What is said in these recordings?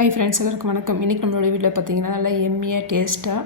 Hi friends, எல்லாருக்கும் வணக்கம். இன்றைக்கி நம்மளோட வீட்டில் பார்த்திங்கன்னா நல்லா எம்மியாக டேஸ்ட்டாக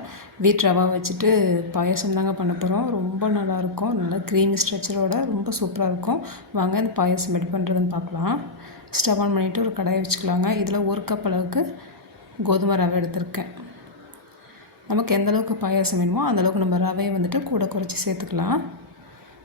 வீட் ரவா வச்சுட்டு பாயசம் தாங்க பண்ண போகிறோம். ரொம்ப நல்லாயிருக்கும். நல்லா க்ரீமி ஸ்ட்ரக்சரோட ரொம்ப சூப்பராக இருக்கும். வாங்க இந்த பாயசம் எப்படி பண்ணுறதுன்னு பார்க்கலாம். ஸ்டவ் ஆன் பண்ணிவிட்டு ஒரு கடாயை வச்சுக்கலாங்க. இதில் 1 கப் அளவுக்கு கோதுமை ரவை எடுத்திருக்கேன். நமக்கு எந்த அளவுக்கு பாயசம் வேணுமோ அந்தளவுக்கு நம்ம ரவையை வந்துட்டு கூட குறைச்சி சேர்த்துக்கலாம்.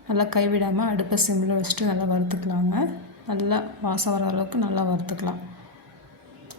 நல்லா கைவிடாமல் அடுப்பை சிம்மில் வச்சுட்டு நல்லா வறுத்துக்கலாங்க. நல்லா வாசம் வர அளவுக்கு நல்லா வறுத்துக்கலாம்.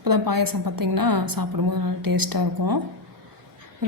இப்போ தான் பாயசம் பார்த்திங்கன்னா சாப்பிடும்போது நல்லா டேஸ்ட்டாக இருக்கும்.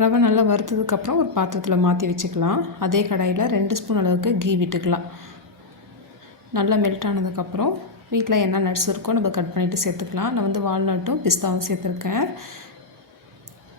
ரவை நல்லா வறுத்ததுக்கப்புறம் ஒரு பாத்திரத்தில் மாற்றி வச்சுக்கலாம். அதே கடாயில் 2 ஸ்பூன் அளவுக்கு கீ விட்டுக்கலாம். நல்லா மெல்ட் ஆனதுக்கப்புறம் வீட்டில் என்ன நட்ஸ் இருக்கோ நம்ம கட் பண்ணிவிட்டு சேர்த்துக்கலாம். நான் வந்து வால்நட்டும் பிஸ்தாவும் சேர்த்துருக்கேன்.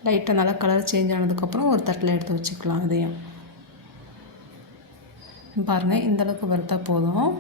லைட்டாக நல்லா கலர் சேஞ்ச் ஆனதுக்கப்புறம் ஒரு தட்டில் எடுத்து வச்சுக்கலாம். அதையும் பாருங்கள், இந்தளவுக்கு வறுத்தா போதும்.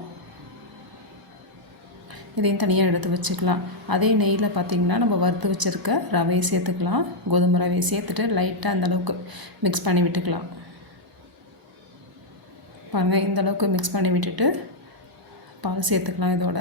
இதையும் தனியாக எடுத்து வச்சுக்கலாம். அதே நெய்யில் பார்த்திங்கன்னா நம்ம வறுத்து வச்சுருக்க ரவையை சேர்த்துக்கலாம். கோதுமை ரவையை சேர்த்துட்டு லைட்டாக அந்தளவுக்கு மிக்ஸ் பண்ணி விட்டுக்கலாம். பாருங்கள், இந்தளவுக்கு மிக்ஸ் பண்ணி விட்டுட்டு பால் சேர்த்துக்கலாம். இதோட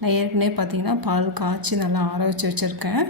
நான் ஏற்கனவே பார்த்திங்கன்னா பால் காய்ச்சி நல்லா ஆற வச்சு வச்சுருக்கேன்.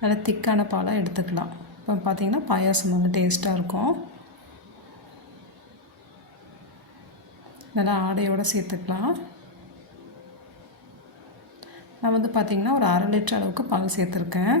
நல்லா திக்கான பாலாக எடுத்துக்கலாம். இப்போ பார்த்திங்கன்னா பாயாசம் வந்து டேஸ்ட்டாக இருக்கும். நல்லா ஆடையோடு சேர்த்துக்கலாம். நான் வந்து பார்த்திங்கன்னா ஒரு 1/2 லிட்டர் அளவுக்கு பால் சேர்த்துருக்கேன்.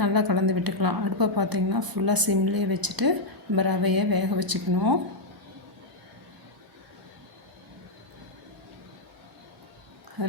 நல்லா கலந்து விட்டுக்கலாம். அடுப்பை பார்த்திங்கன்னா ஃபுல்லாக சிம்லேயே வச்சுட்டு நம்ம ரவையை வேக வச்சுக்கணும்.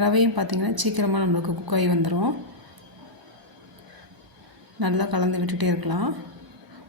ரவையும் பார்த்திங்கன்னா சீக்கிரமாக நம்மளுக்கு குக் ஆகி வந்துடும். நல்லா கலந்து விட்டுகிட்டே இருக்கலாம்.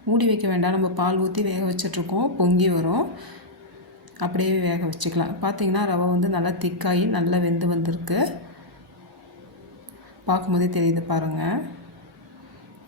மூடி வைக்க வேண்டாம். நம்ம பால் ஊற்றி வேக வச்சிட்ருக்கோம். பொங்கி வரும். அப்படியே வேக வச்சுக்கலாம். பார்த்திங்கன்னா ரவை வந்து நல்லா திக்காகி நல்லா வெந்து வந்திருக்கு. பார்க்கும்போதே தெரியுது பாருங்கள்.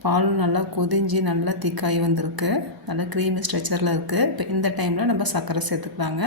பாலும் நல்லா கொதிஞ்சு நல்லா திக்காகி வந்திருக்கு. நல்லா க்ரீமி ஸ்ட்ரக்சரில் இருக்குது. இப்போ இந்த டைமில் நம்ம சர்க்கரை சேர்த்துக்கலாங்க.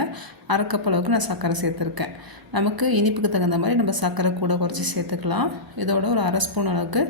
1/2 கப் அளவுக்கு நான் சர்க்கரை சேர்த்துருக்கேன். நமக்கு இனிப்புக்கு தகுந்த மாதிரி நம்ம சர்க்கரை கூட குறைச்சி சேர்த்துக்கலாம். இதோட ஒரு 1/2 ஸ்பூன் அளவுக்கு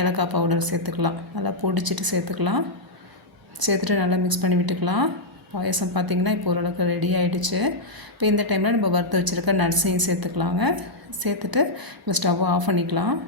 ஏலக்காய் பவுடர் சேர்த்துக்கலாம். நல்லா பொடிச்சிட்டு சேர்த்துக்கலாம். சேர்த்துட்டு நல்லா மிக்ஸ் பண்ணி விட்டுக்கலாம். பாயசம் பார்த்திங்கன்னா இப்போ ஓரளவுக்கு ரெடி ஆகிடுச்சு. இப்போ இந்த டைமில் நம்ம வறுத்து வச்சுருக்க நட்ஸையும் சேர்த்துக்கலாங்க. சேர்த்துட்டு நம்ம ஸ்டவ்வை ஆஃப் பண்ணிக்கலாம்.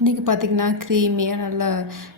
இன்றைக்கி பார்த்திங்கன்னா க்ரீமியாக நல்லா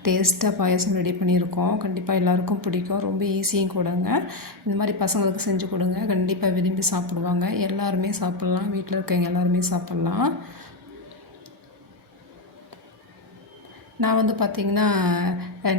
டேஸ்ட்டாக பாயசம் ரெடி பண்ணியிருக்கோம். கண்டிப்பாக எல்லாேருக்கும் பிடிக்கும். ரொம்ப ஈஸியும் கூடங்க. இந்த மாதிரி பசங்களுக்கு செஞ்சு கொடுங்க. கண்டிப்பாக விரும்பி சாப்பிடுவாங்க. எல்லாருமே சாப்பிட்லாம். வீட்டில் இருக்கவங்க எல்லாருமே சாப்பிட்லாம். நான் வந்து பார்த்திங்கன்னா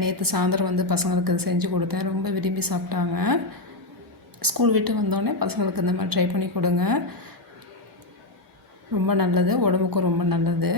நேற்று சாயந்தரம் வந்து பசங்களுக்கு செஞ்சு கொடுத்தேன். ரொம்ப விரும்பி சாப்பிட்டாங்க. ஸ்கூல் விட்டு வந்தோடனே பசங்களுக்கு இந்த மாதிரி ட்ரை பண்ணி கொடுங்க. ரொம்ப நல்லது, உடம்புக்கும் ரொம்ப நல்லது.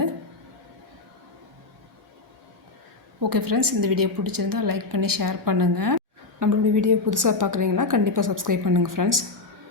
ஓகே ஃப்ரெண்ட்ஸ், இந்த வீடியோ பிடிச்சிருந்தால் லைக் பண்ணி ஷேர் பண்ணுங்கள். நம்மளோட வீடியோ புதுசாக பார்க்குறீங்கன்னா கண்டிப்பாக சப்ஸ்கிரைப் பண்ணுங்கள் ஃப்ரெண்ட்ஸ்.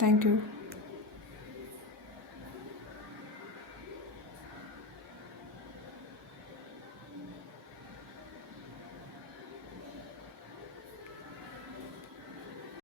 தேங்க்யூ.